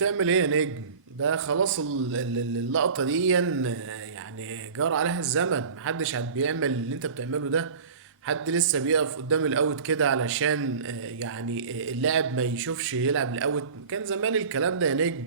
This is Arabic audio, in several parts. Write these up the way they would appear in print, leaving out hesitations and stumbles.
بتعمل ايه يا نجم؟ ده خلاص اللقطة دي يعني جار عليها الزمن. محدش عاد بيعمل اللي انت بتعمله ده. حد لسه بيقف قدام الاوت كده علشان اللاعب ما يشوفش يلعب الاوت؟ كان زمان الكلام ده يا نجم.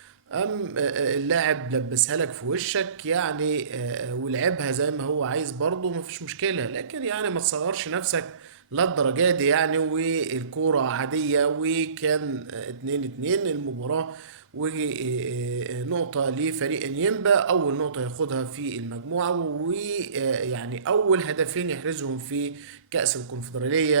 اللاعب لبسها لك في وشك يعني، ولعبها زي ما هو عايز برضه مفيش مشكلة، لكن يعني ما تصغرش نفسك للدرجة دي يعني. والكورة عادية، وكان 2-2 المباراة، ونقطة لفريق انيمبا، أول نقطة ياخدها في المجموعة، ويعني أول هدفين يحرزهم في كأس الكونفدرالية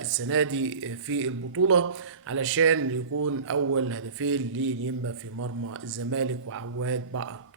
السنة دي في البطولة، علشان يكون أول هدفين لنيمبا في مرمى الزمالك وعواد بقى.